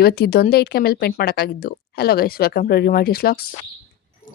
ಇವತ್ತು ಇದೊಂದೇ ಇಟ್ಕೆ ಮೇಲೆ ಪೇಂಟ್ ಮಾಡೋಕ್ಕಾಗಿದ್ದು. ಹಲೋ ಗೈಸ್, ವೆಲ್ಕಮ್ ಟು ರಿಮಾಟಿಸ್ ವ್ಲಾಗ್ಸ್.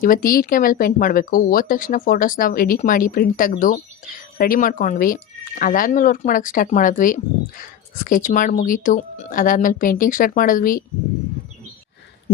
ಇವತ್ತು ಈ ಇಟ್ಕೆ ಮೇಲೆ ಪೇಂಟ್ ಮಾಡಬೇಕು. ಹೋದ ತಕ್ಷಣ ಫೋಟೋಸ್ನ ಎಡಿಟ್ ಮಾಡಿ ಪ್ರಿಂಟ್ ತೆಗೆದು ರೆಡಿ ಮಾಡ್ಕೊಂಡ್ವಿ. ಅದಾದಮೇಲೆ ವರ್ಕ್ ಮಾಡೋಕ್ಕೆ ಸ್ಟಾರ್ಟ್ ಮಾಡಿದ್ವಿ. ಸ್ಕೆಚ್ ಮಾಡಿ ಮುಗೀತು. ಅದಾದಮೇಲೆ ಪೇಂಟಿಂಗ್ ಸ್ಟಾರ್ಟ್ ಮಾಡಿದ್ವಿ.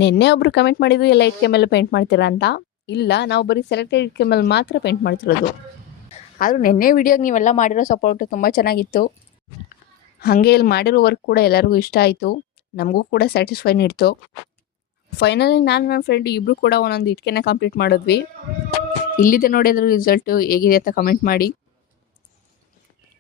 ನಿನ್ನೆ ಒಬ್ಬರು ಕಮೆಂಟ್ ಮಾಡಿದ್ರು, ಎಲ್ಲ ಇಟ್ಕೆ ಮೇಲೆ ಪೇಂಟ್ ಮಾಡ್ತೀರಾ ಅಂತ. ಇಲ್ಲ, ನಾವು ಬರೀ ಸೆಲೆಕ್ಟೆಡ್ ಇಟ್ಕೆ ಮೇಲೆ ಮಾತ್ರ ಪೇಂಟ್ ಮಾಡ್ತಿರೋದು. ಆದರೂ ನಿನ್ನೆ ವಿಡಿಯೋಗೆ ನೀವೆಲ್ಲ ಮಾಡಿರೋ ಸಪೋರ್ಟು ತುಂಬ ಚೆನ್ನಾಗಿತ್ತು. ಹಾಗೆ ಇಲ್ಲಿ ಮಾಡಿರೋ ವರ್ಕ್ ಕೂಡ ಎಲ್ಲರಿಗೂ ಇಷ್ಟ ಆಯಿತು. ನಮಗೂ ಕೂಡ ಸ್ಯಾಟಿಸ್ಫೈ ನೀಡ್ತು. ಫೈನಲಿ ನಾನು ನನ್ನ ಫ್ರೆಂಡ್ ಇಬ್ಬರು ಕೂಡ ಒಂದೊಂದು ಇಟ್ಕೆನ ಕಂಪ್ಲೀಟ್ ಮಾಡಿದ್ವಿ. ಇಲ್ಲಿದೆ ನೋಡಿ ಅದ್ರ ರಿಸಲ್ಟು ಹೇಗಿದೆ ಅಂತ ಕಮೆಂಟ್ ಮಾಡಿ.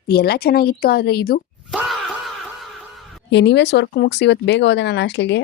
ಎಲ್ಲ ಚೆನ್ನಾಗಿತ್ತು, ಆದರೆ ಇದು ಎನಿವೇಸ್ ವರ್ಕ್ ಮುಗಿಸಿ ಇವತ್ತು ಬೇಗ ಹೋದೆ ನಾನು ಹಾಸ್ಟೆಲ್ಗೆ.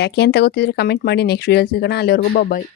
ಯಾಕೆ ಅಂತ ಗೊತ್ತಿದ್ರೆ ಕಮೆಂಟ್ ಮಾಡಿ. ನೆಕ್ಸ್ಟ್ ವಿಡಿಯೋ ಸಿಗೋಣ. ಅಲ್ಲಿವರೆಗೂ ಬಾಯ್.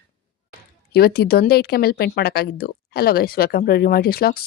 ಇವತ್ತು ಇದೊಂದೇ ಇಟ್ಕೆ ಮೇಲೆ ಪೇಂಟ್ ಮಾಡೋಕ್ಕಾಗಿದ್ದು. ಹಲೋ ಗೈಸ್, ವೆಲ್ಕಮ್ ಟು ರಿಮಾಟಿಸ್ ವ್ಲಾಗ್ಸ್.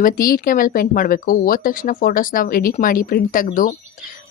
ಇವತ್ತು ಈ ಇಟ್ಕೆ ಮೇಲೆ ಪೇಂಟ್ ಮಾಡಬೇಕು. ಹೋದ ತಕ್ಷಣ ಫೋಟೋಸ್ನ ಎಡಿಟ್ ಮಾಡಿ ಪ್ರಿಂಟ್ ತೆಗೆದು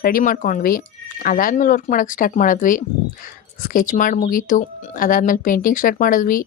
ರೆಡಿ ಮಾಡ್ಕೊಂಡ್ವಿ. ಅದಾದಮೇಲೆ ವರ್ಕ್ ಮಾಡೋಕ್ಕೆ ಸ್ಟಾರ್ಟ್ ಮಾಡಿದ್ವಿ. ಸ್ಕೆಚ್ ಮಾಡಿ ಮುಗೀತು. ಅದಾದಮೇಲೆ ಪೇಂಟಿಂಗ್ ಸ್ಟಾರ್ಟ್ ಮಾಡಿದ್ವಿ.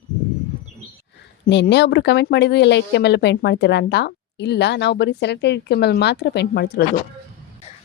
ನಿನ್ನೆ ಒಬ್ಬರು ಕಮೆಂಟ್ ಮಾಡಿದ್ರು, ಎಲ್ಲ ಇಟ್ಕೆ ಮೇಲೆ ಪೇಂಟ್ ಮಾಡ್ತೀರಾ ಅಂತ. ಇಲ್ಲ, ನಾವು ಬರೀ ಸೆಲೆಕ್ಟೆಡ್ ಇಟ್ಕೆ ಮೇಲೆ ಮಾತ್ರ ಪೇಂಟ್ ಮಾಡ್ತಿರೋದು.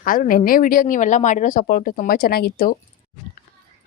ಆದರೂ ನಿನ್ನೆ ವಿಡಿಯೋಗೆ ನೀವೆಲ್ಲ ಮಾಡಿರೋ ಸಪೋರ್ಟು ತುಂಬ ಚೆನ್ನಾಗಿತ್ತು.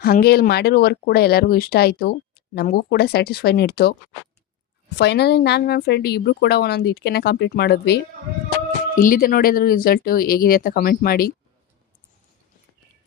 ಹಾಗೆ ಇಲ್ಲಿ ಮಾಡಿರೋ ವರ್ಕ್ ಕೂಡ ಎಲ್ಲರಿಗೂ ಇಷ್ಟ ಆಯಿತು. ನಮಗೂ ಕೂಡ ಸ್ಯಾಟಿಸ್ಫೈ ನೀಡ್ತು. ಫೈನಲಿ ನಾನು ನನ್ನ ಫ್ರೆಂಡ್ ಇಬ್ಬರು ಕೂಡ ಒಂದೊಂದು ಇಟ್ಕೆನ ಕಂಪ್ಲೀಟ್ ಮಾಡಿದ್ವಿ. ಇಲ್ಲಿದೆ ನೋಡಿ ಅದ್ರ ರಿಸಲ್ಟು ಹೇಗಿದೆ ಅಂತ ಕಮೆಂಟ್ ಮಾಡಿ.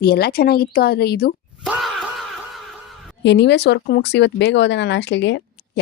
ಎಲ್ಲ ಚೆನ್ನಾಗಿತ್ತು, ಆದರೆ ಇದು ಎನಿವೇಸ್ ವರ್ಕ್ ಮುಗಿಸಿ ಇವತ್ತು ಬೇಗ ಹೋದೆ ನಾನು ಹಾಸ್ಟೆಲ್ಗೆ.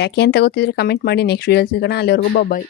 ಯಾಕೆ ಅಂತ ಗೊತ್ತಿದ್ರೆ ಕಮೆಂಟ್ ಮಾಡಿ. ನೆಕ್ಸ್ಟ್ ವಿಡಿಯೋ ಸಿಗೋಣ. ಅಲ್ಲಿವರೆಗೂ ಬಾಯ್.